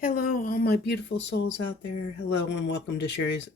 Hello, all my beautiful souls out there. Hello, and welcome to Sherry's.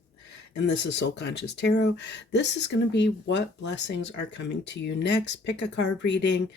And this is Soul Conscious Tarot. This is going to be what blessings are coming to you next. Pick a card reading.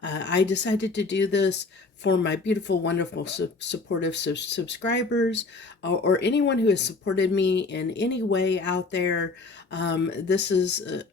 I decided to do this for my beautiful, wonderful, supportive subscribers or anyone who has supported me in any way out there. This is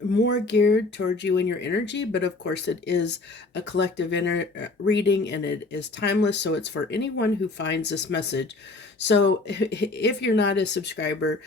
more geared towards you and your energy, but of course it is a collective reading and it is timeless, so it's for anyone who finds this message. So if you're not a subscriber,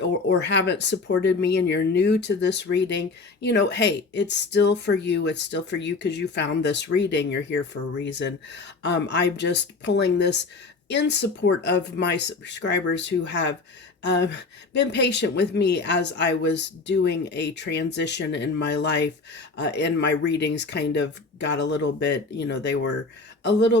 or haven't supported me and you're new to this reading, hey, it's still for you. It's still for you because you found this reading. You're here for a reason. I'm just pulling this in support of my subscribers who have uh, been patient with me as I was doing a transition in my life, and my readings kind of got a little bit, they were a little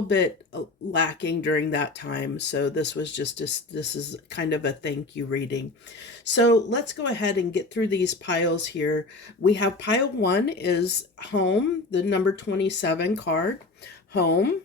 bit lacking during that time. So this is kind of a thank you reading. So let's go ahead and get through these piles here. We have pile 1 is home, the number 27 card, home.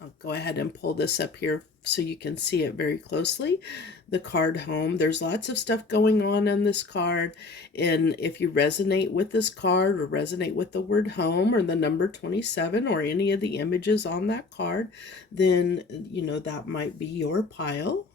I'll go ahead and pull this up here so you can see it very closely. The card home. There's lots of stuff going on this card. And if you resonate with this card or resonate with the word home or the number 27 or any of the images on that card, then, that might be your pile.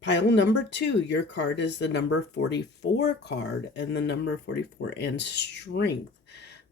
Pile number 2, your card is the number 44 card, and the number 44 and strength.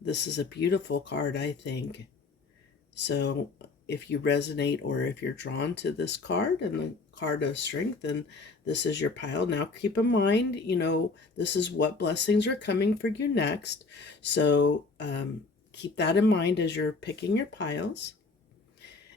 This is a beautiful card, I think. So if you resonate or if you're drawn to this card and the card of strength, then this is your pile. Now keep in mind, this is what blessings are coming for you next. So keep that in mind as you're picking your piles.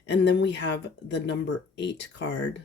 And then we have the number 8 card,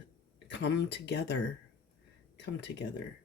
come together. Come together.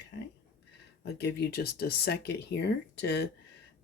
Okay. I'll give you just a second here to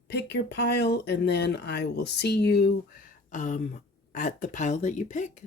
pick your pile, and then I will see you at the pile that you pick.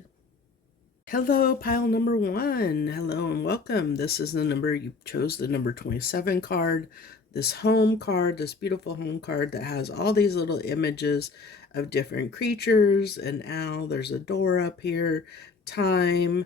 Hello, pile number 1. Hello and welcome. This is the number you chose, the number 27 card. This home card, this beautiful home card that has all these little images of different creatures, an owl, there's a door up here, time,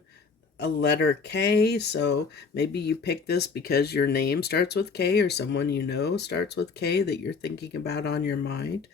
a letter K. So maybe you pick this because your name starts with K or someone starts with K that you're thinking about on your mind.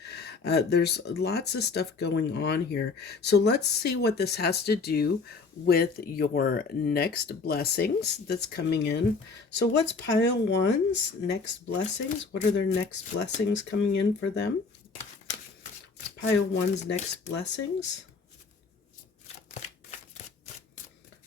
There's lots of stuff going on here. So let's see what this has to do with your next blessings that's coming in. So what's pile 1's next blessings? What are their next blessings coming in for them? What's pile 1's next blessings?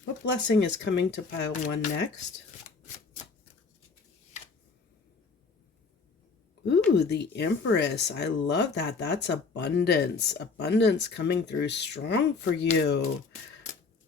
What blessing is coming to pile 1 next? Ooh, the Empress. I love that. That's abundance. Abundance coming through strong for you.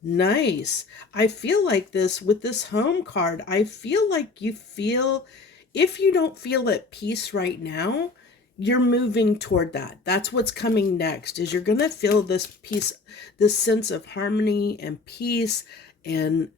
Nice. I feel like this with this home card. I feel like if you don't feel at peace right now, you're moving toward that. That's what's coming next, is you're going to feel this peace, this sense of harmony and peace and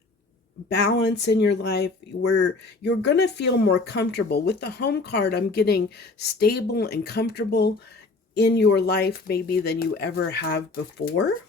balance in your life, where you're going to feel more comfortable. With the home card, I'm getting stable and comfortable in your life maybe than you ever have before.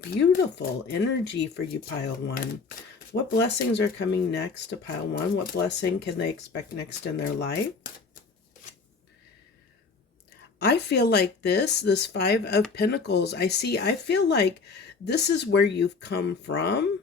Beautiful energy for you, pile 1. What blessings are coming next to pile 1? What blessing can they expect next in their life? I feel like this 5 of Pentacles, I feel like this is where you've come from.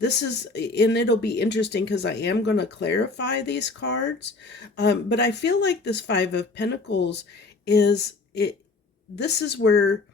This is, and it'll be interesting because I am going to clarify these cards. But I feel like this 5 of Pentacles this is where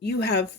you have,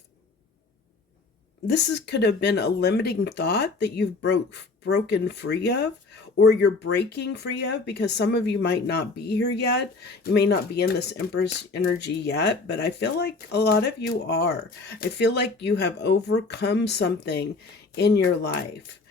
could have been a limiting thought that you've broken free of, or you're breaking free of, because some of you might not be here yet. You may not be in this Empress energy yet, but I feel like a lot of you are. I feel like you have overcome something in your life.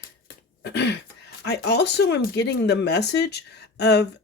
I also am getting the message of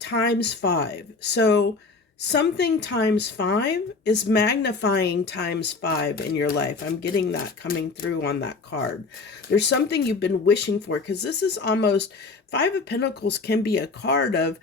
×5. So something ×5 is magnifying ×5 in your life. I'm getting that coming through on that card. There's something you've been wishing for, because this is almost, 5 of Pentacles can be a card of,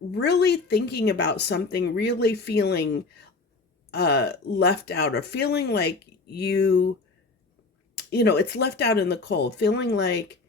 really thinking about something, really feeling left out, or feeling like it's left out in the cold, feeling like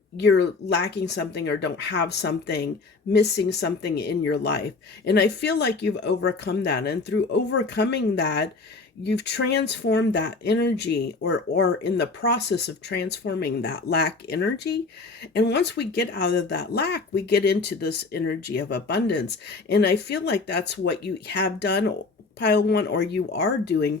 you're lacking something or don't have something, missing something in your life. And I feel like you've overcome that. And through overcoming that, you've transformed that energy, or in the process of transforming that lack energy. And once we get out of that lack, we get into this energy of abundance. And I feel like that's what you have done, pile one, or you are doing,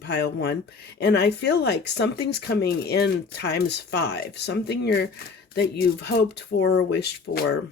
pile one. And I feel like something's coming in times 5, something that you've hoped for, wished for.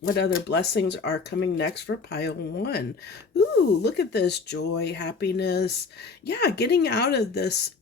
What other blessings are coming next for pile one? Ooh, look at this. Joy, happiness. Yeah, getting out of this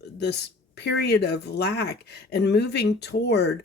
period of lack and moving toward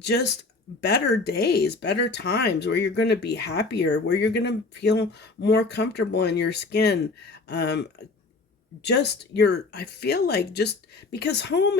just better days, better times, where you're going to be happier, where you're going to feel more comfortable in your skin. I feel like, just because home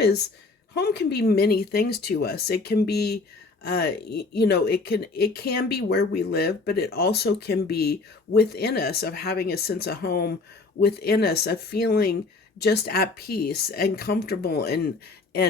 can be many things to us. It can be, it can be where we live, but it also can be within us, of having a sense of home within us, of feeling just at peace and comfortable and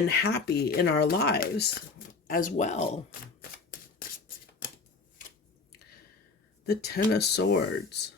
happy in our lives as well. The Ten of Swords.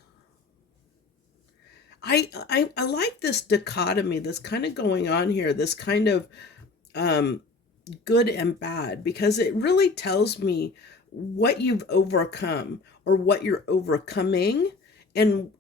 I like this dichotomy that's kind of going on here, this kind of good and bad, because it really tells me what you've overcome or what you're overcoming. And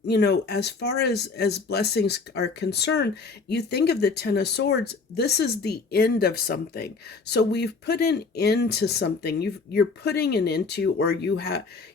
as far as blessings are concerned, you think of the Ten of Swords, this is the end of something. So we've put an end to something. You're putting an end to, or you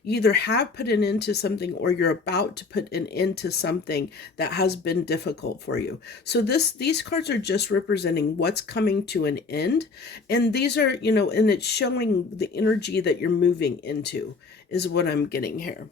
either have put an end to something, or you're about to put an end to something that has been difficult for you. So these cards are just representing what's coming to an end. And these are, and it's showing the energy that you're moving into, is what I'm getting here.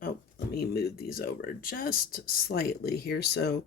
Oh, let me move these over just slightly here. So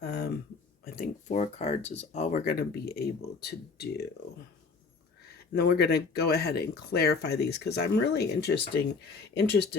I think 4 cards is all we're going to be able to do. And then we're going to go ahead and clarify these, because I'm really interested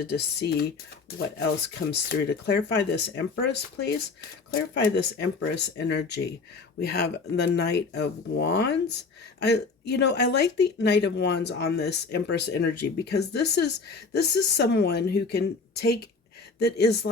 to see what else comes through. To clarify this Empress, please. Clarify this Empress energy. We have the Knight of Wands. I like the Knight of Wands on this Empress energy, because this is someone who can take, that is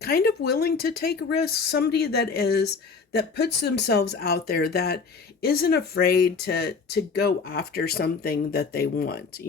kind of willing to take risks. Somebody that puts themselves out there, that isn't afraid to go after something that they want.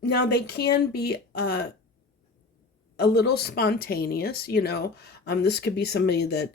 Now they can be a little spontaneous. This could be somebody that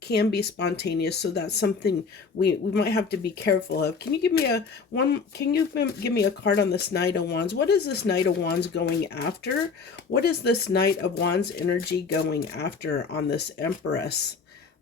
can be spontaneous, so that's something we might have to be careful of. Can you give me a card on this Knight of Wands? What is this Knight of Wands going after? What is this Knight of Wands energy going after on this Empress?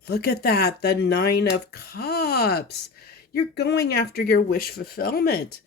Look at that, the 9 of Cups. You're going after your wish fulfillment,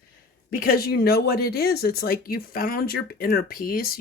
because you know what it is. It's like you found your inner peace.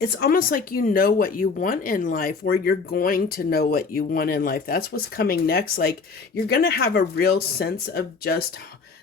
It's almost like you know what you want in life, or you're going to know what you want in life. That's what's coming next. Like, you're going to have a real sense of just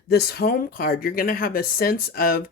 this home card. You're going to have a sense of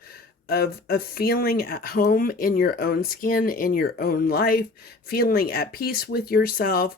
feeling at home in your own skin, in your own life, feeling at peace with yourself,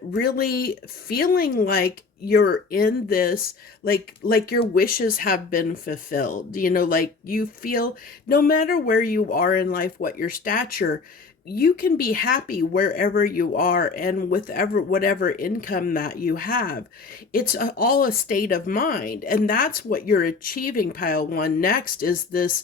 really feeling like you're in this, like your wishes have been fulfilled. Like you feel, no matter where you are in life, what your stature, you can be happy wherever you are and with whatever income that you have. It's all a state of mind, and that's what you're achieving, pile one. Next is this,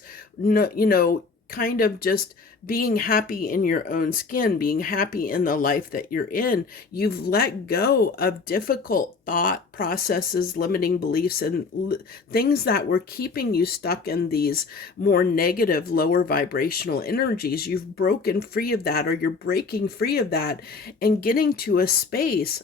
kind of just being happy in your own skin, being happy in the life that you're in. You've let go of difficult thought processes, limiting beliefs, and things that were keeping you stuck in these more negative, lower vibrational energies. You've broken free of that, or you're breaking free of that, and getting to a space,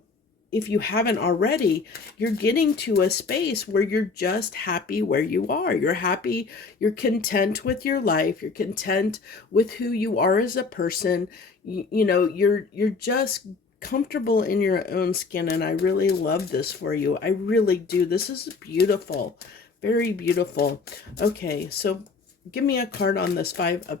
if you haven't already, you're getting to a space where you're just happy where you are. You're happy, you're content with your life, you're content with who you are as a person. You're just comfortable in your own skin, and I really love this for you. I really do. This is beautiful. Very beautiful. Okay, so give me a card on this Five of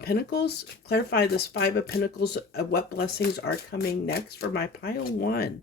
Pentacles. Clarify this Five of Pentacles of what blessings are coming next for my pile one.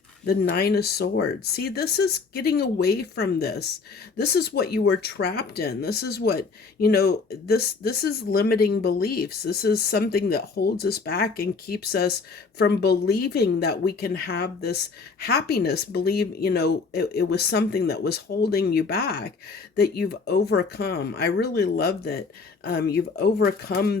The Nine of Swords. See, this is getting away from this. This is what you were trapped in. This is what, this is limiting beliefs. This is something that holds us back and keeps us from believing that we can have this happiness. Believe, it was something that was holding you back that you've overcome. I really love that you've overcome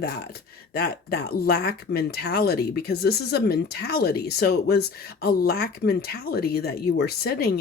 that lack mentality, because this is a mentality. So it was a lack mentality that you were sitting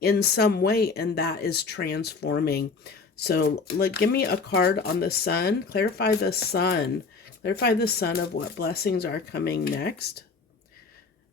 in some way, and that is transforming. So give me a card on the Sun. Clarify the Sun. Clarify the Sun of what blessings are coming next.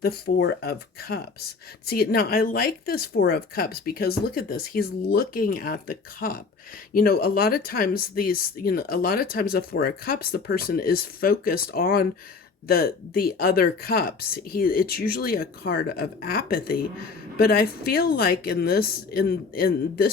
The Four of Cups. See, now I like this Four of Cups because look at this. He's looking at the cup. A lot of times a Four of Cups, the person is focused on the other cups. It's usually a card of apathy, but I feel like in this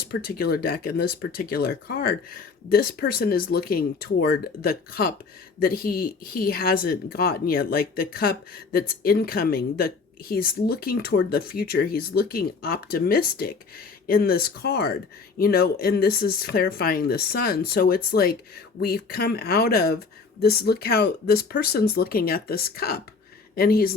particular deck, in this particular card, this person is looking toward the cup that he hasn't gotten yet, like the cup that's incoming. He's looking toward the future. He's looking optimistic in this card, and this is clarifying the Sun. So it's like we've come out of this. Look how this person's looking at this cup, and he's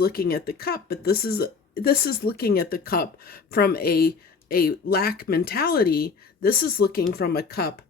looking at the cup, but this is looking at the cup from a lack mentality. This is looking from a cup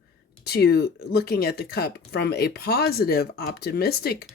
to looking at the cup from a positive, optimistic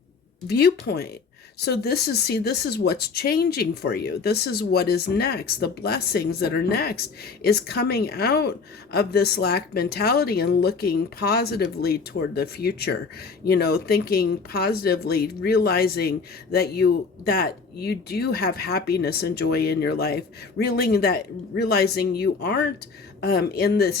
viewpoint. So this is what's changing for you. This is what is next. The blessings that are next is coming out of this lack mentality and looking positively toward the future. Thinking positively, realizing that you do have happiness and joy in your life. Realizing you aren't in this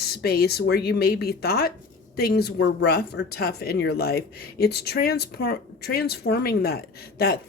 space where you maybe thought things were rough or tough in your life. It's transforming that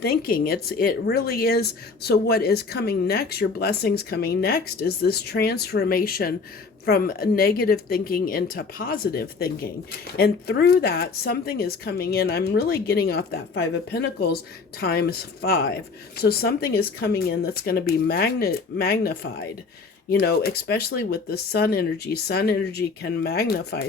thinking. It really is. So what is coming next, your blessings coming next, is this transformation from negative thinking into positive thinking. And through that, something is coming in. I'm really getting off that Five of Pentacles times 5. So something is coming in that's going to be magnified. Especially with the sun energy. Sun energy can magnify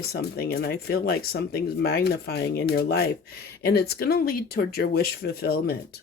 something, and I feel like something's magnifying in your life, and it's going to lead towards your wish fulfillment.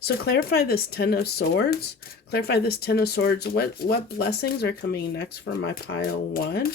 So clarify this Ten of Swords. Clarify this Ten of Swords. What blessings are coming next for my pile one?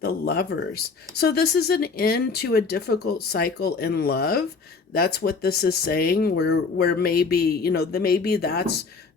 The Lovers. So this is an end to a difficult cycle in love. That's what this is saying. Where maybe,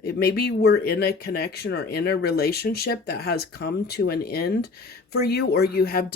maybe we're in a connection or in a relationship that has come to an end for you, or you have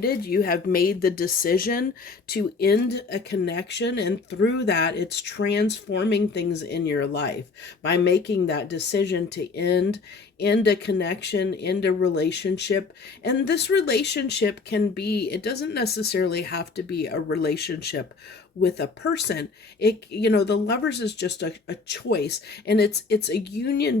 made the decision to end a connection, and through that, it's transforming things in your life by making that decision to end a connection, end a relationship. And this relationship it doesn't necessarily have to be a relationship with a person. The Lovers is just a choice, and it's a union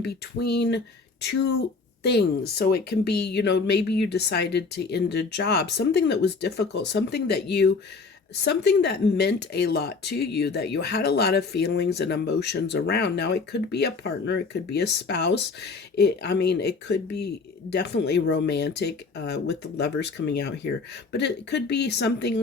between two things. So it can be, maybe you decided to end a job, something that was difficult, something that meant a lot to you, that you had a lot of feelings and emotions around. Now, it could be a partner, it could be a spouse. It could be definitely romantic with the Lovers coming out here, but it could be something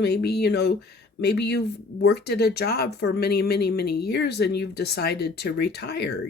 maybe you've worked at a job for many, many, many years and you've decided to retire,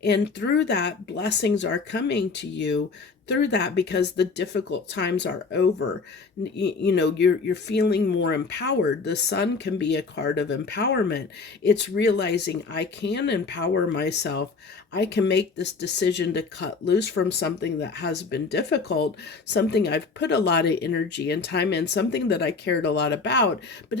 and through that, blessings are coming to you through that, because the difficult times are over. You're feeling more empowered. The Sun can be a card of empowerment. It's realizing I can empower myself. I can make this decision to cut loose from something that has been difficult, something I've put a lot of energy and time in, something that I cared a lot about, but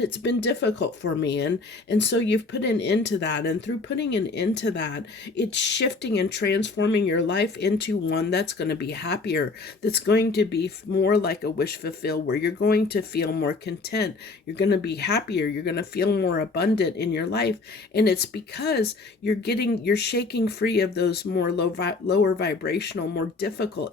it's been difficult for me. And so you've put an end to that. And through putting an end to that, it's shifting and transforming your life into one that's going to be happy. happier, that's going to be more like a wish fulfilled, where you're going to feel more content, you're going to be happier, you're going to feel more abundant in your life. And it's because you're shaking free of those more lower vibrational, more difficult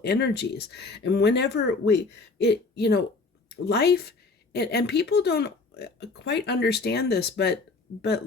energies. And whenever life, and people don't quite understand this, but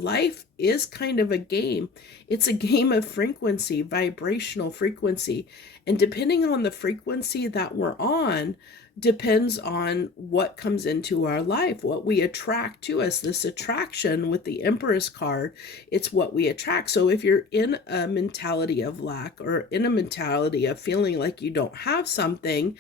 life is kind of a game. It's a game of frequency, vibrational frequency. And depending on the frequency that we're on, depends on what comes into our life, what we attract to us. This attraction with the Empress card, it's what we attract. So if you're in a mentality of lack, or in a mentality of feeling like you don't have something,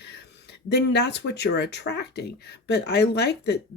then that's what you're attracting. But I like that,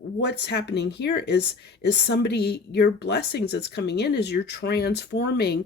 what's happening here is somebody, your blessings that's coming in is you're transforming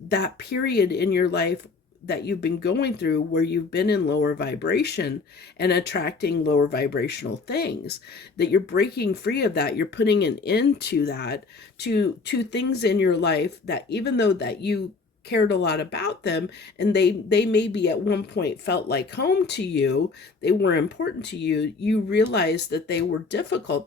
that period in your life that you've been going through, where you've been in lower vibration and attracting lower vibrational things, that you're breaking free of that. You're putting an end to that, to things in your life that, even though that you cared a lot about them, and they maybe at one point felt like home to you, they were important to you, you realized that they were difficult,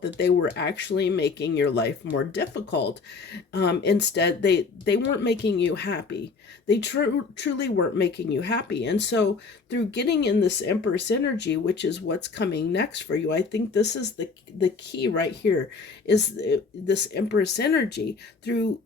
that they were actually making your life more difficult. Instead, they weren't making you happy. They truly weren't making you happy. And so through getting in this Empress energy, which is what's coming next for you, I think this is the key right here, is this Empress energy. Through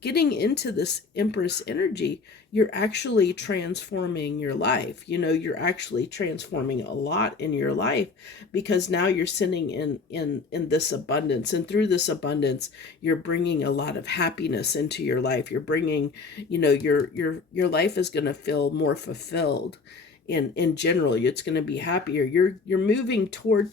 getting into this Empress energy, you're actually transforming your life. You're actually transforming a lot in your life, because now you're sitting in this abundance, and through this abundance, you're bringing a lot of happiness into your life. You're bringing, your life is going to feel more fulfilled. In general, it's going to be happier. You're moving toward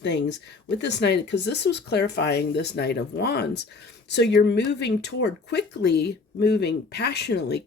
things with this Knight, because this was clarifying this Knight of Wands. So you're moving toward, quickly and passionately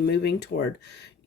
moving toward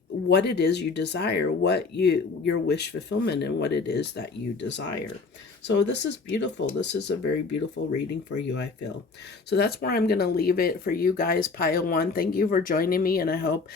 what it is you desire, your wish fulfillment, and what it is that you desire. So this is beautiful. This is a very beautiful reading for you, I feel. So that's where I'm going to leave it for you guys, pile one. Thank you for joining me, and I hope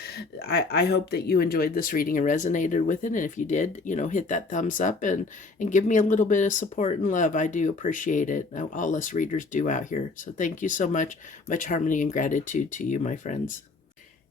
that you enjoyed this reading and resonated with it. And if you did, hit that thumbs up and give me a little bit of support and love. I do appreciate it. All us readers do out here. So thank you so much. Much harmony and gratitude to you, my friends.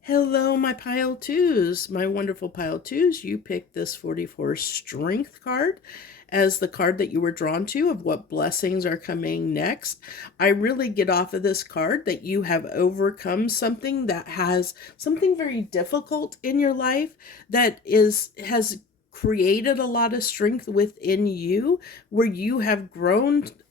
Hello, my pile twos, my wonderful pile twos. You picked this 44 Strength card as the card that you were drawn to, of what blessings are coming next. I really get off of this card that you have overcome something, that has something very difficult in your life, that has created a lot of strength within you, where you have grown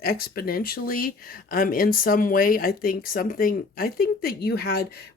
exponentially in some way. I think that you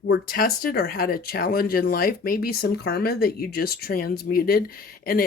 were tested or had a challenge in life, maybe some karma that you just transmuted, and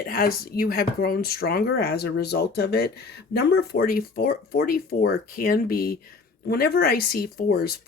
you have grown stronger as a result of it. Number 44 can be, whenever I see fours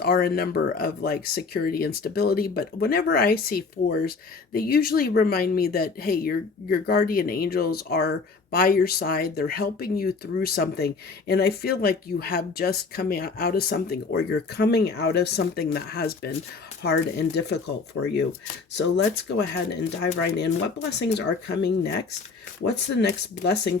are a number of like security and stability, but whenever I see fours, they usually remind me that, hey, your guardian angels are by your side. They're helping you through something. And I feel like you have just come out of something, or you're coming out of something that has been hard and difficult for you. So let's go ahead and dive right in. What blessings are coming next? What's the next blessing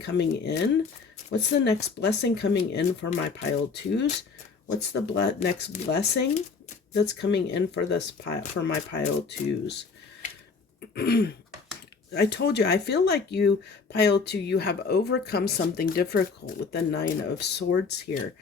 coming in? What's the next blessing coming in for my pile twos? What's the next blessing that's coming in for for my pile twos? I told you, I feel like you, pile two, you have overcome something difficult with the Nine of Swords here.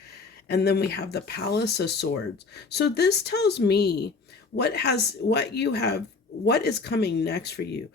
And then we have the Palace of Swords. So this tells me what is coming next for you.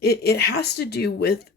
It has to do with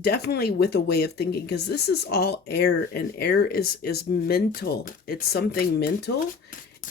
definitely with a way of thinking, because this is all air, and air is mental. It's something mental.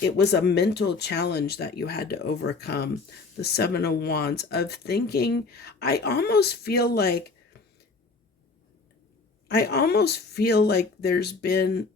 It was a mental challenge that you had to overcome. The Seven of Wands, of thinking. I almost feel like there's been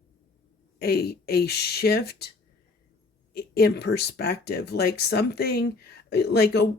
a shift in perspective, like something, like a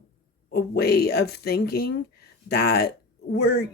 way of thinking that where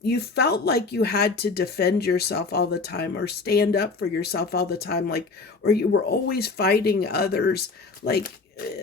you felt like you had to defend yourself all the time, or stand up for yourself all the time, like, or you were always fighting others, like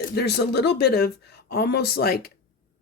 there's a little bit of almost like,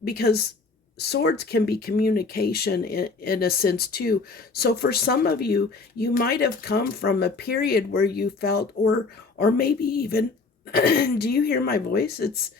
because swords can be communication in a sense too. So for some of you, you might have come from a period where you felt, or maybe even, do you hear my voice? It's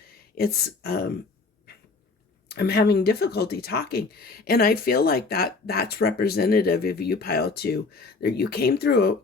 I'm having difficulty talking. And I feel like that's representative of you, pile two. You came through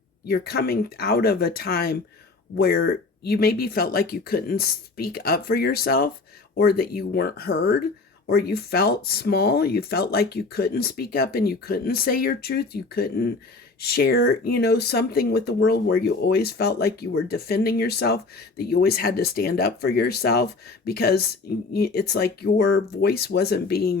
you're coming out of a time where you maybe felt like you couldn't speak up for yourself, or that you weren't heard, or you felt small. You felt like you couldn't speak up and you couldn't say your truth. You couldn't share, something with the world, where you always felt like you were defending yourself, that you always had to stand up for yourself, because it's like your voice wasn't being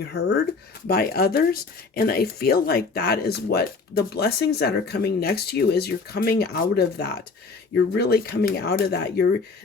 heard by others. And I feel like that is what the blessings that are coming next to you is. You're coming out of that. You're really coming out of that.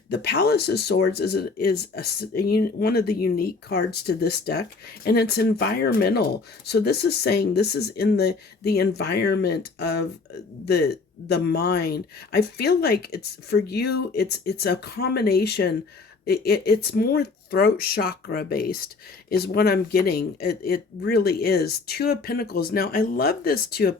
The Palace of Swords one of the unique cards to this deck, and it's environmental. So this is saying this is in the environment of the mind. I feel like it's for you. It's a combination. It's more throat chakra based is what I'm getting. It really is. Two of Pentacles. Now I love this Two of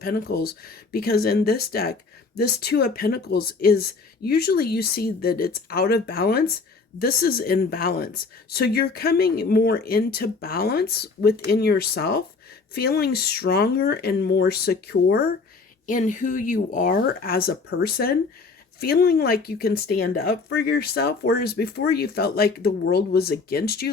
Pentacles, because in this deck, this Two of Pentacles is usually, you see that it's out of balance. This is in balance. So you're coming more into balance within yourself, feeling stronger and more secure in who you are as a person, feeling like you can stand up for yourself, whereas before you felt like the world was against you,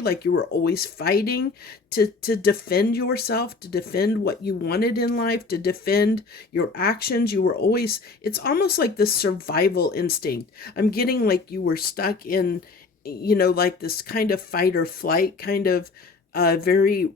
like you were always fighting to defend yourself, to defend what you wanted in life, to defend your actions. You were always, it's almost like this survival instinct. I'm getting like you were stuck in, like this kind of fight or flight, kind of very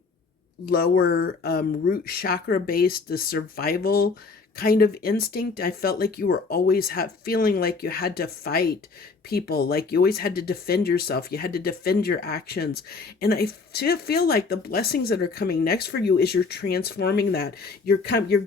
lower root chakra based, the survival kind of instinct. I felt like you were always feeling like you had to fight people, like you always had to defend yourself, you had to defend your actions. And I feel like the blessings that are coming next for you is you're transforming that. You're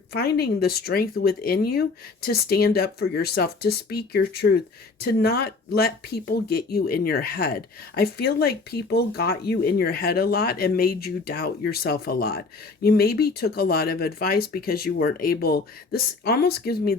finding the strength within you to stand up for yourself, to speak your truth, to not let people get you in your head. I feel like people got you in your head a lot and made you doubt yourself a lot. You maybe took a lot of advice because you weren't able. This almost gives me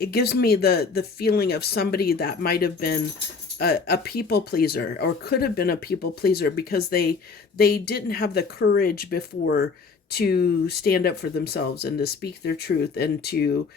it gives me the feeling of somebody that might have been a people pleaser, or could have been a people pleaser, because they didn't have the courage before to stand up for themselves and to speak their truth, and to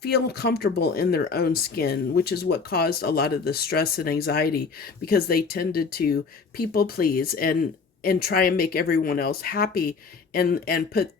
feel comfortable in their own skin, which is what caused a lot of the stress and anxiety, because they tended to people please and try and make everyone else happy, and put,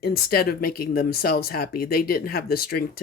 instead of making themselves happy, they didn't have the strength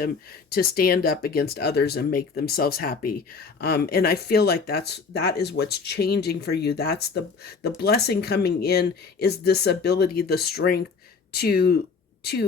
to stand up against others and make themselves happy. And I feel like that is what's changing for you. That's the blessing coming in, is this ability, the strength to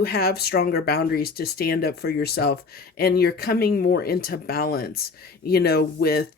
have stronger boundaries, to stand up for yourself. And you're coming more into balance, with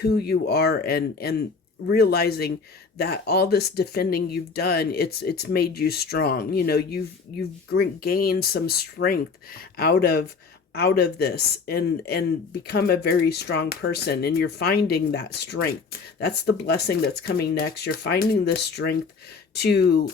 who you are, and realizing that all this defending you've done, it's made you strong. You've gained some strength out of this, and become a very strong person, and you're finding that strength. That's the blessing that's coming next. You're finding the strength to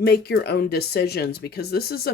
make your own decisions, because this is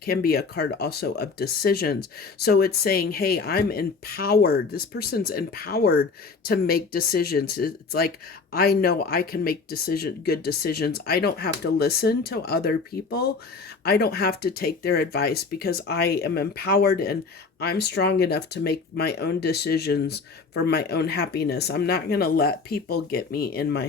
can be a card also of decisions. So it's saying, hey, I'm empowered. This person's empowered to make decisions. It's like, I know I can make good decisions. I don't have to listen to other people. I don't have to take their advice, because I am empowered and I'm strong enough to make my own decisions for my own happiness. I'm not going to let people get me in my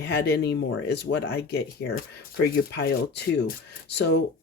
head anymore, is what I get here for you, pile two. So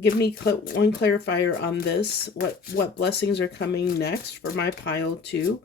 give me one clarifier on this. What blessings are coming next for my pile two?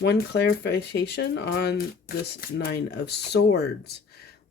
One clarification on this Nine of Swords.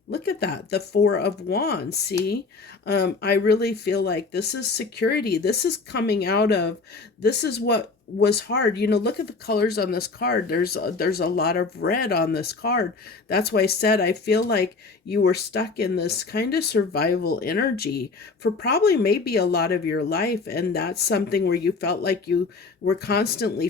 Look at that, the Four of Wands. See, I really feel like this is security. This is coming out of, this is what was hard. Look at the colors on this card. There's a lot of red on this card. That's why I said I feel like you were stuck in this kind of survival energy for probably maybe a lot of your life, and that's something where you felt like you were constantly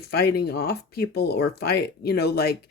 fighting off people, or like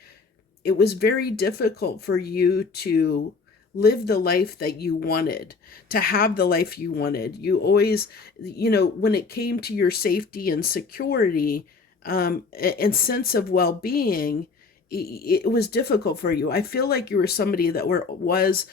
it was very difficult for you to live the life that you wanted, to have the life you wanted. You always, when it came to your safety and security, and sense of well-being, it was difficult for you. I feel like you were somebody that was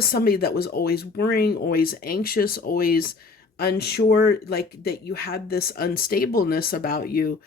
somebody that was always worrying, always anxious, always unsure, like that you had this unstableness about you.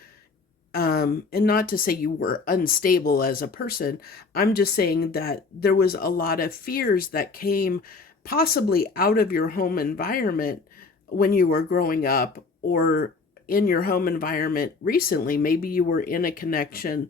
And not to say you were unstable as a person. I'm just saying that there was a lot of fears that came possibly out of your home environment when you were growing up, or in your home environment recently. Maybe you were in a connection,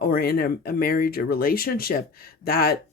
or in a marriage, a relationship that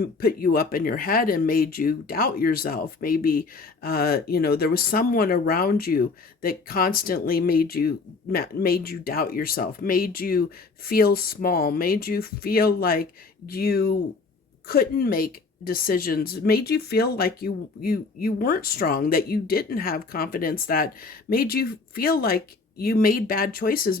put you up in your head and made you doubt yourself. Maybe there was someone around you that constantly made you doubt yourself, made you feel small, made you feel like you couldn't make decisions, made you feel like you weren't strong, that you didn't have confidence, that made you feel like you made bad choices.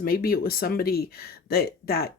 Maybe it was somebody that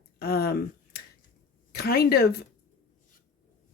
kind of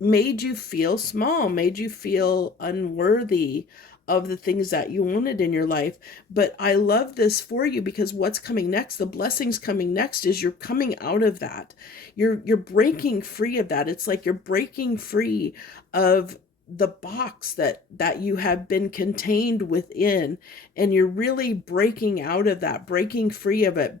made you feel small, made you feel unworthy of the things that you wanted in your life. But I love this for you, because what's coming next, the blessings coming next, is you're coming out of that. You're breaking free of that. It's like you're breaking free of the box that you have been contained within, and you're really breaking out of that, breaking free of it,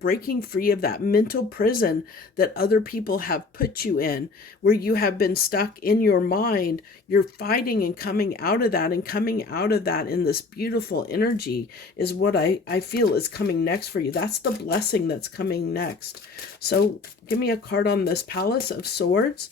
breaking free of that mental prison that other people have put you in, where you have been stuck in your mind. You're fighting and coming out of that, and coming out of that in this beautiful energy is what I feel is coming next for you. That's the blessing that's coming next. So give me a card on this Palace of Swords.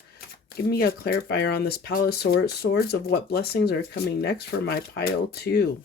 Give me a clarifier on this Palace of Swords of what blessings are coming next for my pile 2.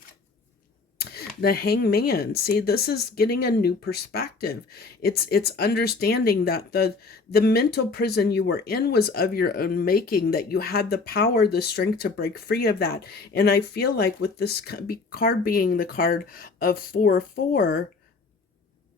The Hangman. See, this is getting a new perspective. It's understanding that the mental prison you were in was of your own making, that you had the power, the strength to break free of that. And I feel like with this card being the card of 4-4,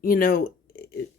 the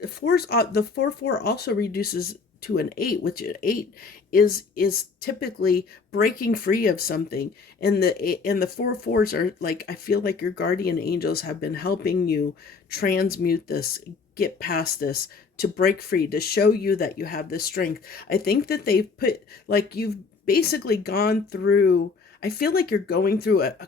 4-4 also reduces to an 8, which an 8 is typically breaking free of something. And the 4-4s are like, I feel like your guardian angels have been helping you transmute this, get past this, to break free, to show you that you have the strength. I think that they've put, like, you've basically gone through, I feel like you're going through a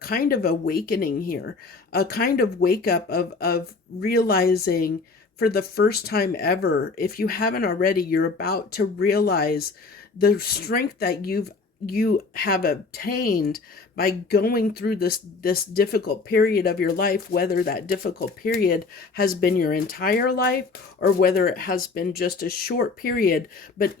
kind of awakening here, a kind of wake up of realizing for the first time ever, if you haven't already, you're about to realize the strength that you have obtained by going through this difficult period of your life, whether that difficult period has been your entire life or whether it has been just a short period, but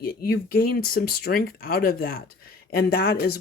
you've gained some strength out of that. And that's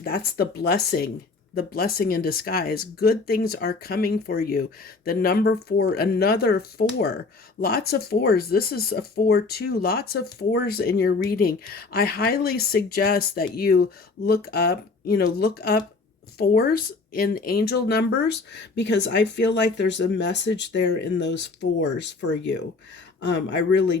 the blessing. The blessing in disguise. Good things are coming for you. The number 4, another 4, lots of 4s. This is a 4-2, lots of 4s in your reading. I highly suggest that you look up 4s in angel numbers, because I feel like there's a message there in those 4s for you. I really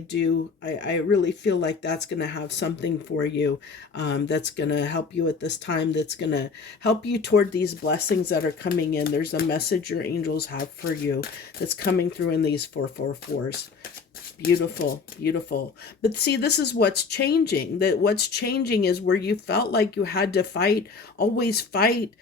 do. I really feel like that's going to have something for you, that's going to help you at this time, that's going to help you toward these blessings that are coming in. There's a message your angels have for you that's coming through in these 4-4-4s. Beautiful, beautiful. But see, this is what's changing. That what's changing is where you felt like you had to fight, always fight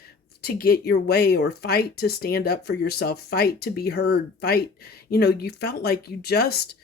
to get your way, or fight to stand up for yourself, fight to be heard, fight, you felt like you just,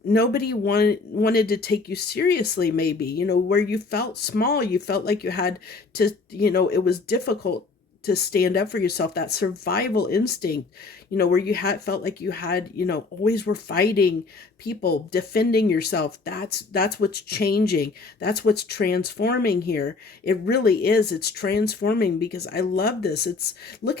nobody wanted to take you seriously, maybe, where you felt small, you felt like you had to, it was difficult to stand up for yourself, that survival instinct, where you felt like you had, always were fighting people, defending yourself. That's what's changing. That's what's transforming here. It really is. It's transforming, because I love this. Look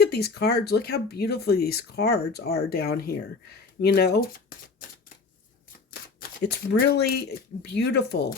at these cards. Look how beautiful these cards are down here. You know, it's really beautiful.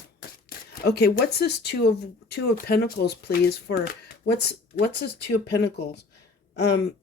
Okay, what's this two of pentacles, please? For what's this two of pentacles?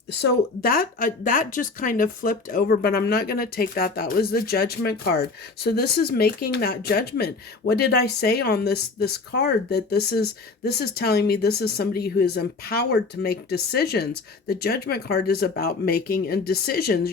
So that just kind of flipped over, but I'm not going to take that. That was the judgment card. So this is making that judgment. What did I say on this card? That this is telling me this is somebody who is empowered to make decisions. The judgment card is about making and decisions.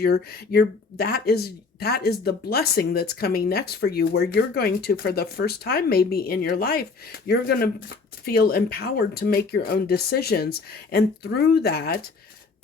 That is the blessing that's coming next for you, where you're going to, for the first time maybe in your life, you're going to feel empowered to make your own decisions. And through that,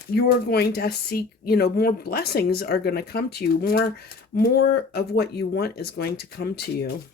you're going to seek, more blessings are going to come to you. More of what you want is going to come to you.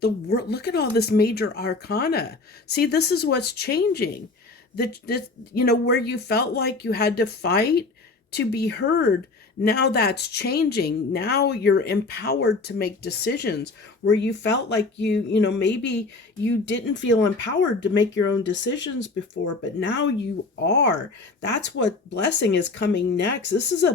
The world, look at all this major arcana. See, this is what's changing. Where you felt like you had to fight to be heard, now that's changing. Now you're empowered to make decisions. Where you felt like maybe you didn't feel empowered to make your own decisions before, but now you are. That's what blessing is coming next. This is a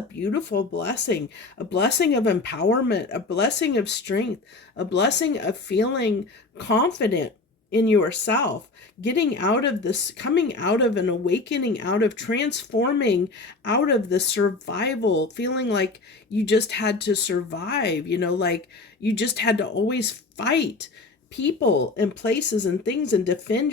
beautiful blessing, a blessing of empowerment, a blessing of strength, a blessing of feeling confident in yourself, getting out of this, coming out of an awakening, out of transforming, out of the survival, feeling like you just had to survive, like you just had to always fight people and places and things and defend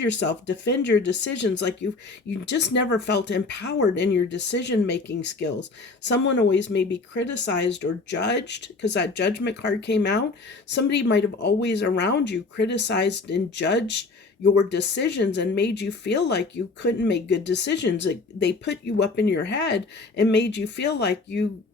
yourself, defend your decisions, like you just never felt empowered in your decision making skills. Someone always maybe criticized or judged, because that judgment card came out. Somebody might have always around you criticized and judged your decisions and made you feel like you couldn't make good decisions. They put you up in your head and made you feel like you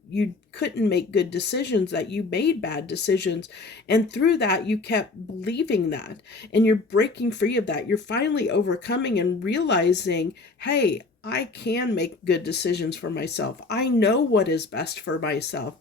couldn't make good decisions, that you made bad decisions. And through that, you kept believing that, and you're breaking free of that. You're finally overcoming and realizing, hey, I can make good decisions for myself. I know what is best for myself.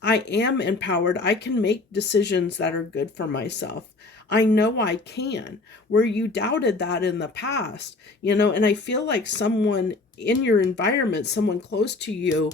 I am empowered. I can make decisions that are good for myself. I know I can. Where you doubted that in the past, and I feel like someone in your environment, someone close to you,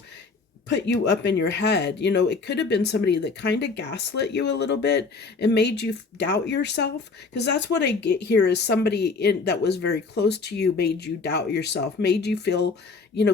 put you up in your head. It could have been somebody that kind of gaslit you a little bit and made you doubt yourself, because that's what I get here, is somebody that was very close to you made you doubt yourself, made you feel,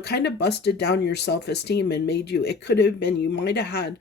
kind of busted down your self-esteem, and made you, it could have been, you might have had,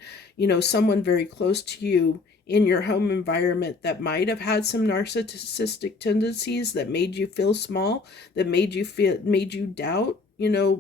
someone very close to you in your home environment that might have had some narcissistic tendencies that made you feel small, that made you doubt,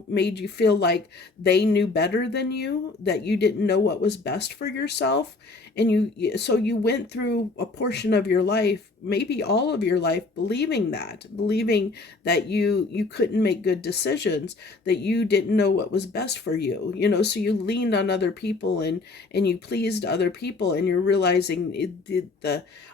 made you feel like they knew better than you, that you didn't know what was best for yourself. And so you went through a portion of your life, maybe all of your life, believing that you couldn't make good decisions, that you didn't know what was best for you, so you leaned on other people and you pleased other people, and you're realizing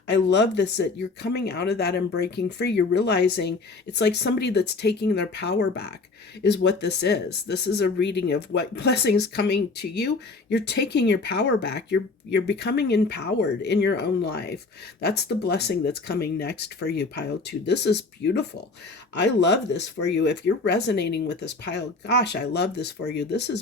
I love this, that you're coming out of that and breaking free. You're realizing it's like somebody that's taking their power back is what this is. This is a reading of what blessings coming to you. You're taking your power back. You're becoming empowered in your own life. That's the blessing that's coming next for you, pile 2. This is beautiful. I love this for you. If you're resonating with this pile, gosh, I love this for you. This is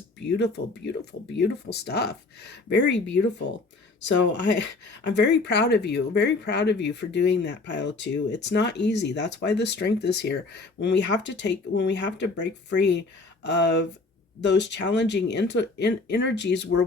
beautiful, beautiful, beautiful stuff. Very beautiful. So I'm very proud of you, for doing that, pile 2. It's not easy. That's why the strength is here. When we have to break free of those challenging energies where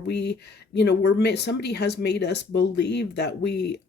somebody has made us believe that we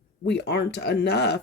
aren't enough.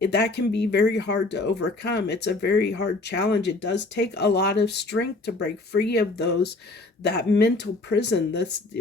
That can be very hard to overcome. It's a very hard challenge. It does take a lot of strength to break free of that mental prison.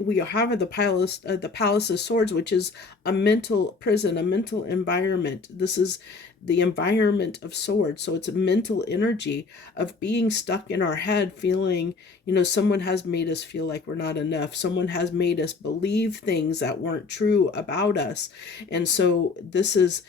We have the Palace of Swords, which is a mental prison, a mental environment. This is the environment of swords. So it's a mental energy of being stuck in our head, feeling, someone has made us feel like we're not enough. Someone has made us believe things that weren't true about us. And so this is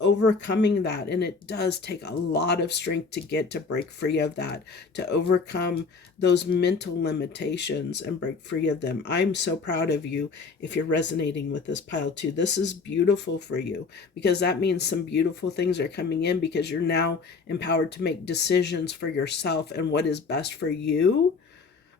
overcoming that. And it does take a lot of strength to break free of that, to overcome those mental limitations and break free of them. I'm so proud of you if you're resonating with this, pile 2. This is beautiful for you, because that means some beautiful things are coming in, because you're now empowered to make decisions for yourself and what is best for you.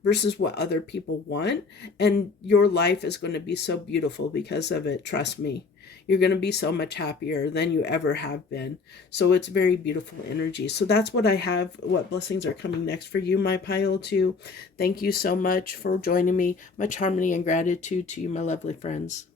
versus what other people want. And your life is going to be so beautiful because of it. Trust me. You're going to be so much happier than you ever have been. So it's very beautiful energy. So that's what I have. What blessings are coming next for you, my pile 2. Thank you so much for joining me. Much harmony and gratitude to you, my lovely friends.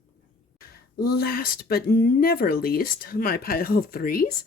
Last but never least, my pile 3s,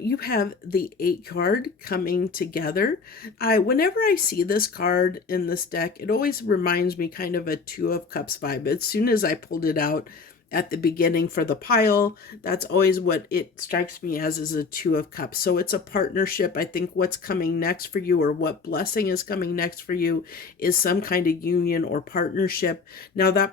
you have the 8 card coming together. Whenever I see this card in this deck, it always reminds me kind of a 2 of Cups vibe. As soon as I pulled it out at the beginning for the pile, that's always what it strikes me as, is a 2 of Cups. So it's a partnership. I think what's coming next for you, or what blessing is coming next for you, is some kind of union or partnership. Now that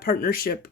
partnership,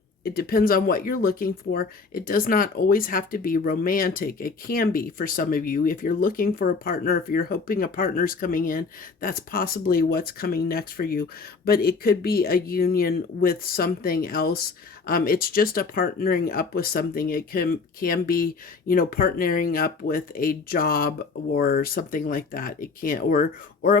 it depends on what you're looking for. It does not always have to be romantic. It can be for some of you. If you're looking for a partner, if you're hoping a partner's coming in, that's possibly what's coming next for you. But it could be a union with something else. It's just a partnering up with something. It can be, partnering up with a job or something like that. It can, or a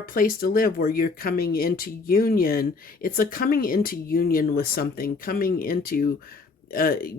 place to live where you're coming into union. It's a coming into union with something, coming into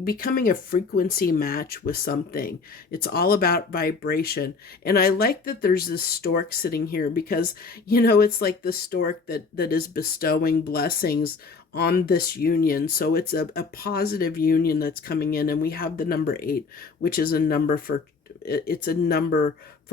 becoming a frequency match with something. It's all about vibration. And I like that there's this stork sitting here, because, it's like the stork that is bestowing blessings on this union. So it's a positive union that's coming in. And we have the number 8, which is a number for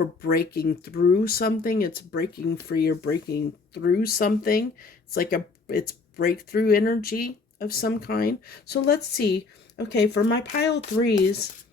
breaking through something. It's breaking free or breaking through something. It's breakthrough energy of some kind. So let's see. Okay, for my pile 3s,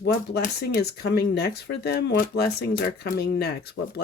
what blessing is coming next for them? What blessings are coming next? What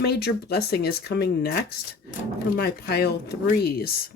major blessing is coming next for my pile 3s?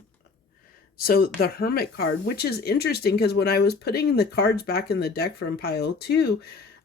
So the Hermit card, which is interesting, because when I was putting the cards back in the deck from pile 2,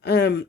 I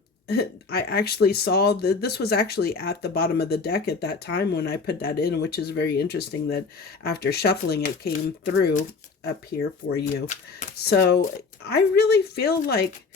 actually saw that this was actually at the bottom of the deck at that time when I put that in, which is very interesting that after shuffling it came through up here for you. So I really feel like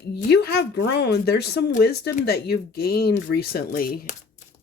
you have grown. There's some wisdom that you've gained recently,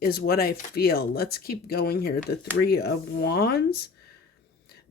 is what I feel. Let's keep going here. The 3 of Wands.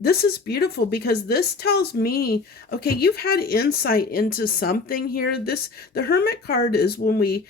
This is beautiful, because this tells me, okay, you've had insight into something here. The Hermit card is when we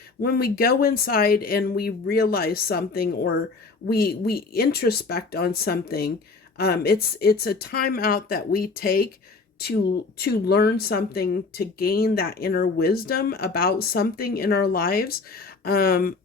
go inside and we realize something, or we introspect on something. It's a time out that we take to learn something, to gain that inner wisdom about something in our lives. And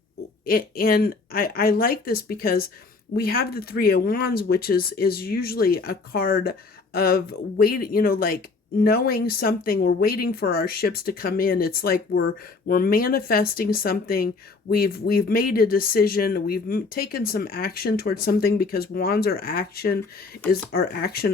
I like this, because we have the 3 of Wands, which is usually a card of wait, like knowing something. We're waiting for our ships to come in. It's like we're manifesting something. We've made a decision. We've taken some action towards something, because Wands are action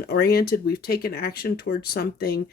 oriented. We've taken action towards something.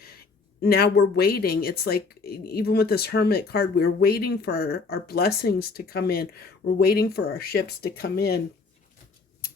Now we're waiting. It's like, even with this Hermit card, we're waiting for our blessings to come in. We're waiting for our ships to come in.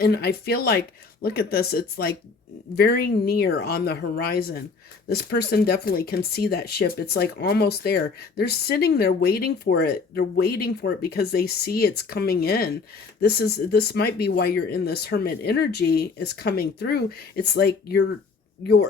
And I feel like, look at this, it's like very near on the horizon. This person definitely can see that ship. It's like almost there. They're sitting there waiting for it. They're waiting for it because they see it's coming in. This might be why you're in this Hermit energy is coming through. It's like you're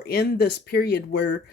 in this period where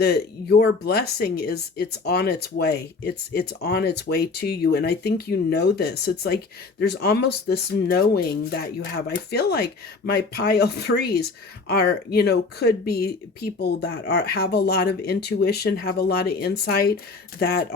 your blessing it's on its way. It's on its way to you. And I think this. It's like there's almost this knowing that you have. I feel like my pile 3s are, could be people that have a lot of intuition, have a lot of insight, that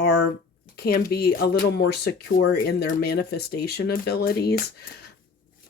can be a little more secure in their manifestation abilities.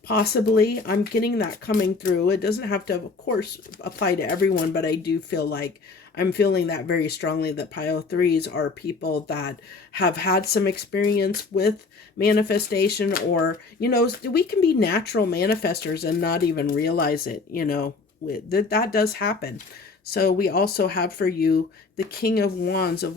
Possibly. I'm getting that coming through. It doesn't have to, of course, apply to everyone, but I do feel like I'm feeling that very strongly, that pile 3s are people that have had some experience with manifestation, or, we can be natural manifestors and not even realize it, that does happen. So we also have for you the King of Wands of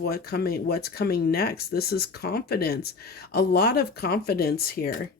what's coming next. This is confidence. A lot of confidence here.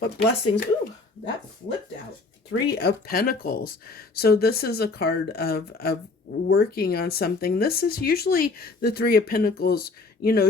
What blessings? Ooh, that flipped out. Three of Pentacles. So this is a card of working on something. This is usually the Three of Pentacles,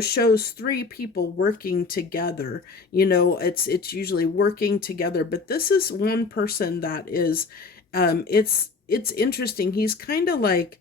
shows three people working together. It's usually working together, but this is one person that is, it's interesting. He's kind of like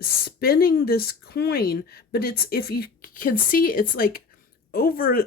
spinning this coin, but it's, if you can see, it's like over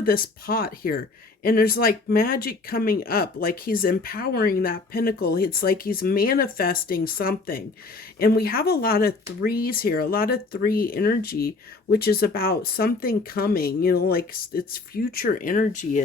this pot here, and there's like magic coming up, like he's empowering that pinnacle. It's like he's manifesting something. And we have a lot of threes here, a lot of three energy, which is about something coming, like it's future energy.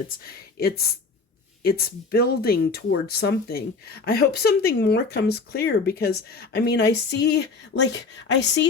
It's building towards something. I hope something more comes clear, because I see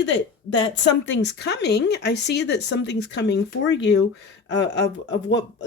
that something's coming. I see that something's coming for you, of what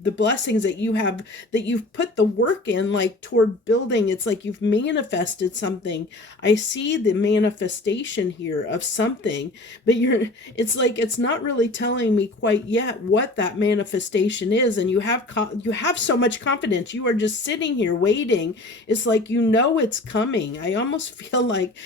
the blessings that you have, that you've put the work in, like toward building. It's like you've manifested something. I see the manifestation here of something, but it's like it's not really telling me quite yet what that manifestation is. And you have so much confidence. You are just sitting here waiting. It's like it's coming. I almost feel like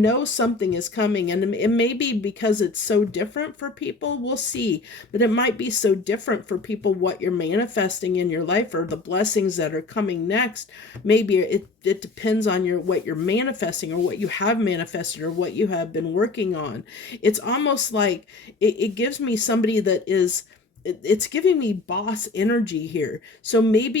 something is coming, and it may be because it's so different for people. We'll see, but it might be so different for people what you're manifesting in your life, or the blessings that are coming next. Maybe it depends on what you're manifesting, or what you have manifested, or what you have been working on. It's almost like it gives me somebody that is, it's giving me boss energy here. So maybe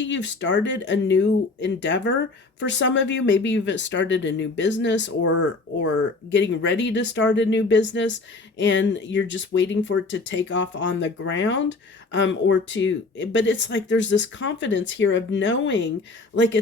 you've started a new endeavor. For some of you, maybe you've started a new business, or getting ready to start a new business, and you're just waiting for it to take off on the ground, but it's like there's this confidence here of knowing, like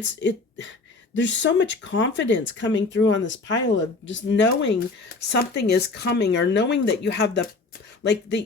there's so much confidence coming through on this pile, of just knowing something is coming, or knowing that you have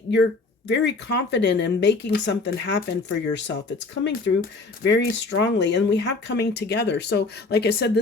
you're very confident in making something happen for yourself. It's coming through very strongly, and we have coming together. So like I said,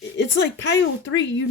it's like pile 3,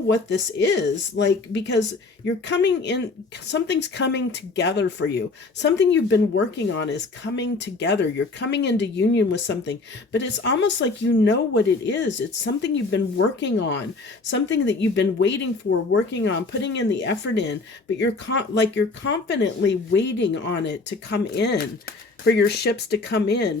what this is like, because you're coming in, something's coming together for you. Something you've been working on is coming together. You're coming into union with something, but it's almost like what it is. It's something you've been working on, something that you've been waiting for, working on, putting in the effort in, but you're confidently waiting on it to come in, for your ships to come in,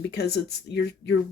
because you're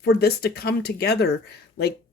for this to come together, like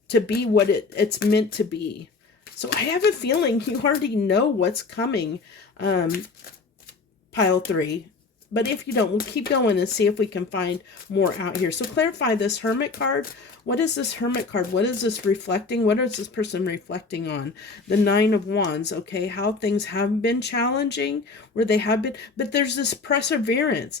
to be what it's meant to be. So I have a feeling you already know what's coming, pile 3. But if you don't, we'll keep going and see if we can find more out here. So clarify this Hermit card. What is this Hermit card? What is this reflecting? What is this person reflecting on? The Nine of Wands, okay? How things have been challenging, where they have been, but there's this perseverance.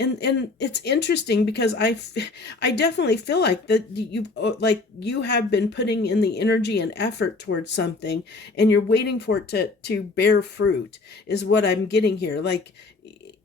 And it's interesting, because I definitely feel like that you have been putting in the energy and effort towards something, and you're waiting for it to bear fruit, is what I'm getting here. Like,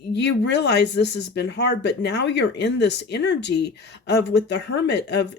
you realize this has been hard, but now you're in this energy of, with the Hermit, of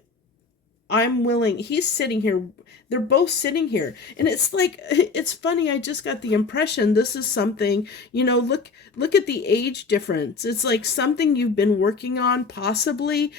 I'm willing. He's sitting here. They're both sitting here. And it's like, it's funny. I just got the impression this is something, look at the age difference. It's like something you've been working on, possibly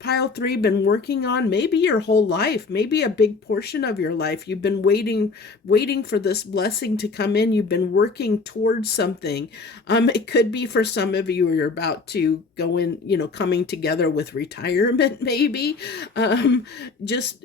pile 3, been working on maybe your whole life, maybe a big portion of your life. You've been waiting for this blessing to come in. You've been working towards something. It could be for some of you, you're about to go in, coming together with retirement, maybe. Just,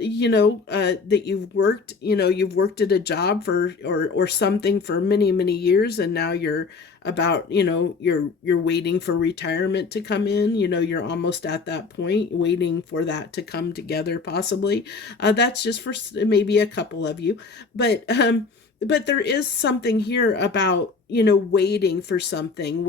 that you've worked at a job or something for many, many years, and now you're about, you're waiting for retirement to come in. You're almost at that point, waiting for that to come together, possibly. That's just for maybe a couple of you, but there is something here about, waiting for something.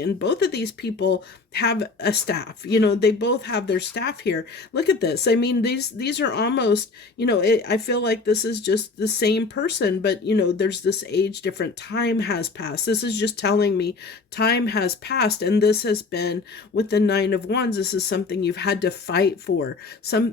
And both of these people have a staff, they both have their staff here. Look at this. I mean, these are almost, I feel like this is just the same person, but there's this age different. Time has passed. This is just telling me time has passed. And this has been with the Nine of Wands. This is something you've had to fight for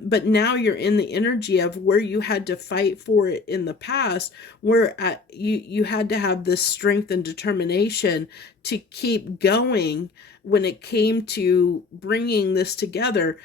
but now you're in the energy of where you had to fight for it in the past, where you had to have this strength strength and determination to keep going when it came to bringing this together.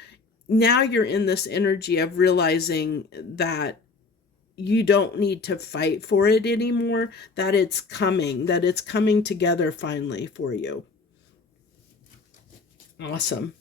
Now you're in this energy of realizing that you don't need to fight for it anymore, that it's coming together finally for you. Awesome.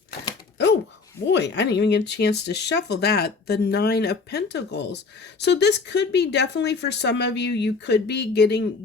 Oh boy, I didn't even get a chance to shuffle that. The Nine of Pentacles. So this could be definitely for some of you. You could be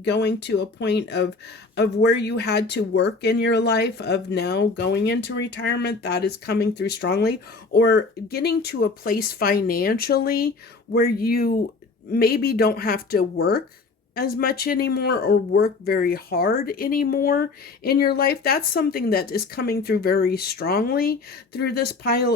going to a point of where you had to work in your life, of now going into retirement. That is coming through strongly, or getting to a place financially where you maybe don't have to work as much anymore, or work very hard anymore in your life. That's something that is coming through very strongly through this pile.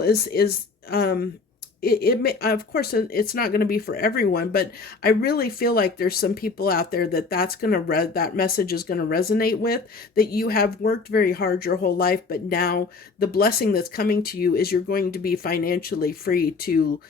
It may, of course, it's not going to be for everyone, but I really feel like there's some people out there that message is going to resonate with, that you have worked very hard your whole life, but now the blessing that's coming to you is you're going to be financially free to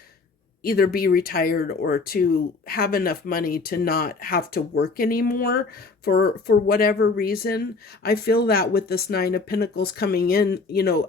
either be retired or to have enough money to not have to work anymore for whatever reason. I feel that with this Nine of Pentacles coming in,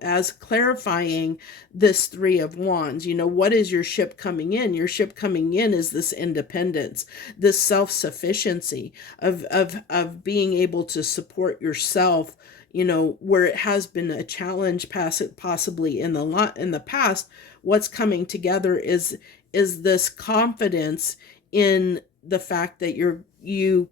as clarifying this Three of Wands, what is your ship coming in? Your ship coming in is this independence, this self-sufficiency of being able to support yourself, where it has been a challenge possibly in the past. What's coming together is this confidence in the fact that you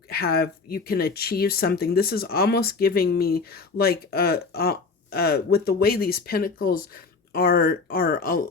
can achieve something. This is almost giving me like with the way these pentacles are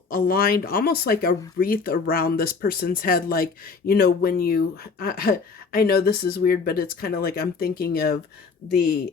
aligned, almost like a wreath around this person's head, like when you I know this is weird, but it's kind of like I'm thinking of the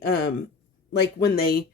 like when they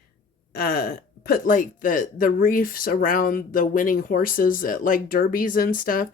put like the reefs around the winning horses at like derbies and stuff.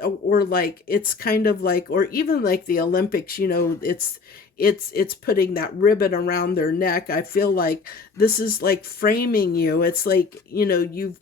Or like it's kind of like, or even like the Olympics, it's putting that ribbon around their neck. I feel like this is like framing you. It's like, you've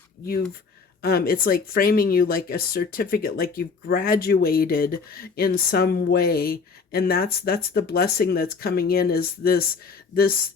it's like framing you like a certificate, like you've graduated in some way. And that's the blessing that's coming in, is this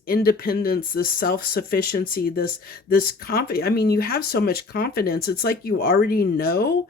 independence, this self-sufficiency, this confidence. I mean, you have so much confidence. It's like you already know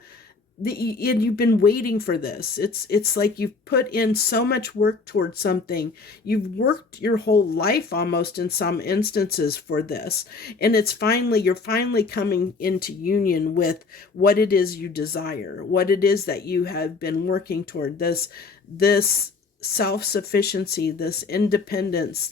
that you've been waiting for this. It's like you've put in so much work towards something. You've worked your whole life almost in some instances for this. And you're finally coming into union with what it is you desire, what it is that you have been working toward, this self-sufficiency, this independence,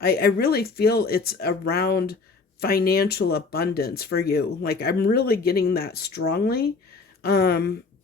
I really feel it's around financial abundance for you. Like I'm really getting that strongly.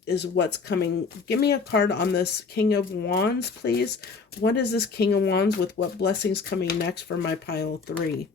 Is what's coming. Give me a card on this King of Wands, please. What is this King of Wands with what blessings coming next for my pile 3?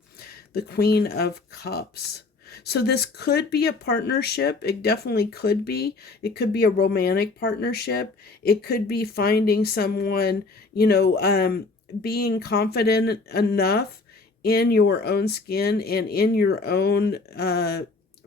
The Queen of Cups. So this could be a partnership. It definitely could be. It could be a romantic partnership. It could be finding someone, being confident enough in your own skin and in your own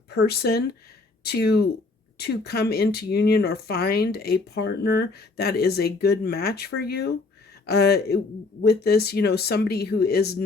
person to come into union or find a partner that is a good match for you. With this, somebody who is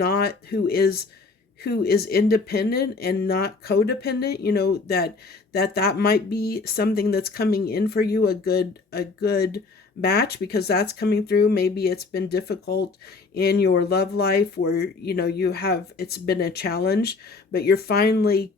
independent and not codependent, that might be something that's coming in for you, a good match, because that's coming through. Maybe it's been difficult in your love life where, it's been a challenge, but you're finally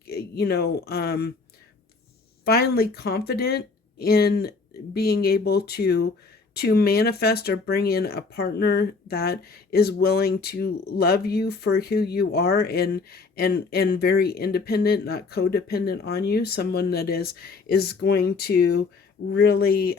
confident in being able to manifest or bring in a partner that is willing to love you for who you are, and very independent, not codependent on you. Someone that is going to really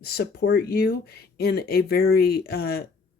support you in a very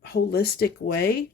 holistic way.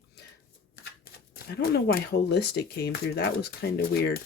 I don't know why holistic came through. That was kind of weird.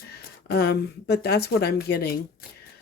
But that's what I'm getting.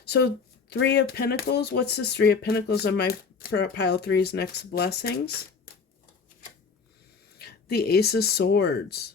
So Three of Pentacles. What's this Three of Pentacles on my pile 3's next blessings? The Ace of Swords.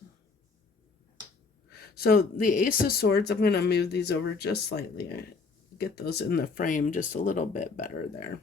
So the Ace of Swords, I'm going to move these over just slightly. Get those in the frame just a little bit better there.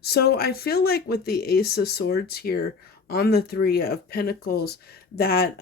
So I feel like with the Ace of Swords here, on the Three of Pentacles, that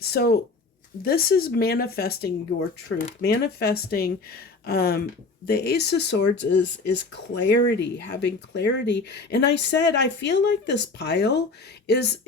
so this is manifesting your truth, manifesting the Ace of Swords is clarity, having clarity. And I said, I feel like this pile is,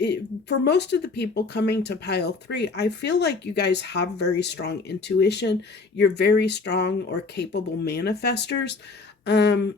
for most of the people coming to pile 3, I feel like you guys have very strong intuition. You're very strong or capable manifestors. Um,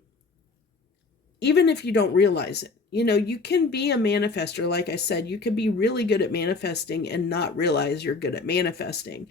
Even if you don't realize it. You know, you can be a manifester. Like I said, you can be really good at manifesting and not realize you're good at manifesting.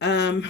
Um,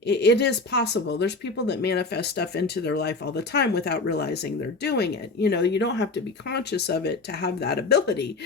it is possible. There's people that manifest stuff into their life all the time without realizing they're doing it. You know, you don't have to be conscious of it to have that ability.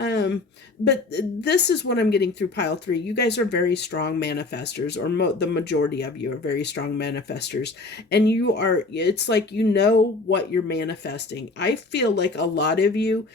Um, but this is what I'm getting through pile 3. You guys are very strong manifestors, or the majority of you are very strong manifestors. And you are, it's like you know what you're manifesting. I feel like a lot of you,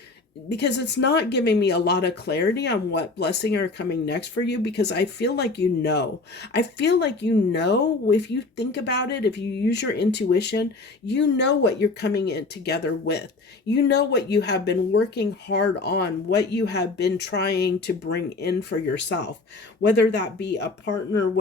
because it's not giving me a lot of clarity on what blessing are coming next for you, because I feel like you know. I feel like you know, if you think about it, if you use your intuition, you know what you're coming in together with. You know what you have been working hard on, what you have been trying to bring in for yourself, whether that be a partner, um,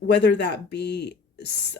whether that be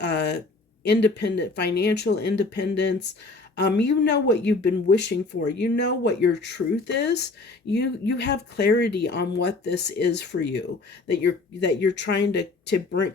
uh, independent, financial independence. You know what you've been wishing for. You know what your truth is. You have clarity on what this is for you, that you're trying to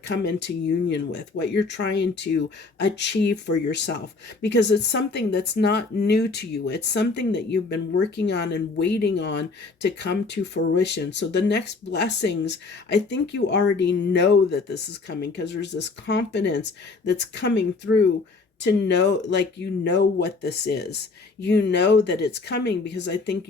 come into union with, what you're trying to achieve for yourself, because it's something that's not new to you. It's something that you've been working on and waiting on to come to fruition. So the next blessings, I think you already know that this is coming, because there's this confidence that's coming through, to know, like, you know what this is. You know that it's coming, because I think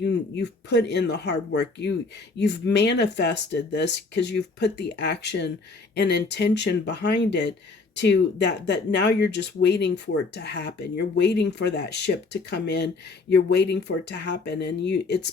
you've put in the hard work. You've manifested this because you've put the action and intention behind it, to that now you're just waiting for it to happen. You're waiting for that ship to come in. You're waiting for it to happen, and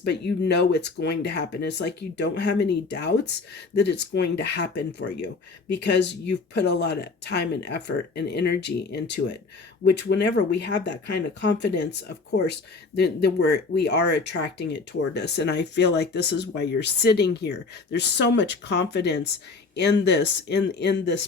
but you know it's going to happen. It's like you don't have any doubts that it's going to happen for you, because you've put a lot of time and effort and energy into it. Which, whenever we have that kind of confidence, of course, we are attracting it toward us. And I feel like this is why you're sitting here. There's so much confidence in this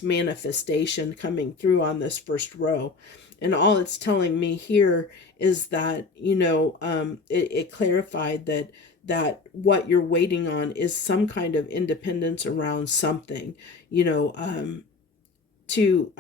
manifestation coming through on this first row. And all it's telling me here is that, it clarified that what you're waiting on is some kind of independence around something. I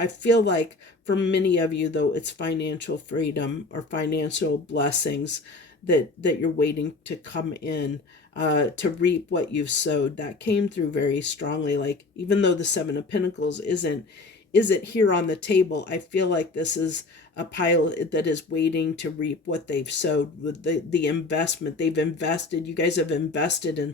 feel like for many of you, though, it's financial freedom or financial blessings that you're waiting to come in, to reap what you've sowed. That came through very strongly. Like, even though the Seven of Pentacles isn't here on the table, I feel like this is a pile that is waiting to reap what they've sowed with the investment they've invested. You guys have invested in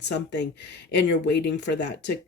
something, and you're waiting for that to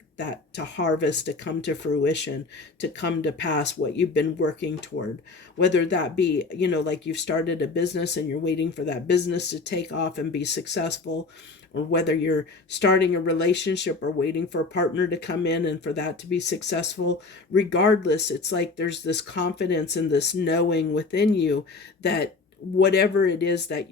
harvest, to come to fruition, to come to pass, what you've been working toward. Whether that be, like, you've started a business and you're waiting for that business to take off and be successful, or whether you're starting a relationship or waiting for a partner to come in and for that to be successful. Regardless, it's like there's this confidence and this knowing within you that whatever it is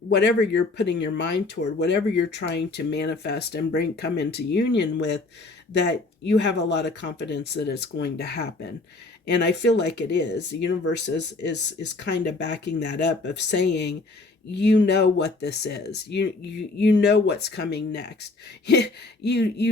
whatever you're putting your mind toward, whatever you're trying to manifest and come into union with, that you have a lot of confidence that it's going to happen. And I feel like it is. The universe is kind of backing that up, of saying, you know what this is. You know what's coming next. you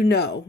know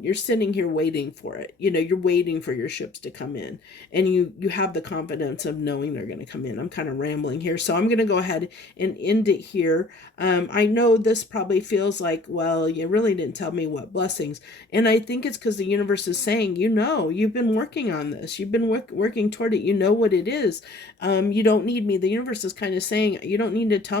you're sitting here waiting for it. You're waiting for your ships to come in, and you have the confidence of knowing they're going to come in. I'm kind of rambling here, so I'm going to go ahead and end it here. I know this probably feels like, well, you really didn't tell me what blessings, and I think it's because the universe is saying, you've been working on this, you've been working toward it, you know what it is. You don't need me. The universe is kind of saying, you don't need to tell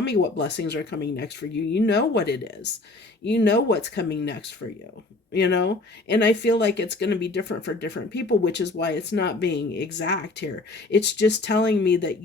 me what blessings are coming next for you. You know what it is. You know what's coming next for you, and I feel like it's going to be different for different people, which is why it's not being exact here. It's just telling me that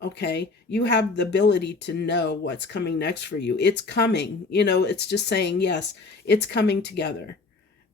okay, you have the ability to know what's coming next for you. It's coming, it's just saying, yes, it's coming together.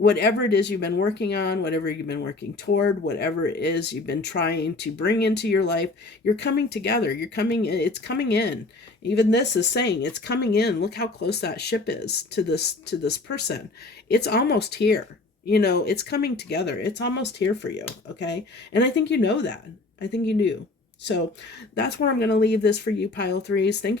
whatever it is you've been working on, whatever you've been working toward, whatever it is you've been trying to bring into your life, you're coming together. It's coming in. Even this is saying it's coming in. Look how close that ship is to this person. It's almost here. It's coming together. It's almost here for you, okay? And I think you know that. I think you do. So that's where I'm going to leave this for you, pile threes. Thank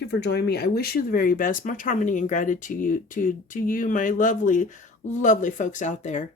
you for joining me. I wish you the very best. Much harmony and gratitude to you, my lovely, lovely folks out there.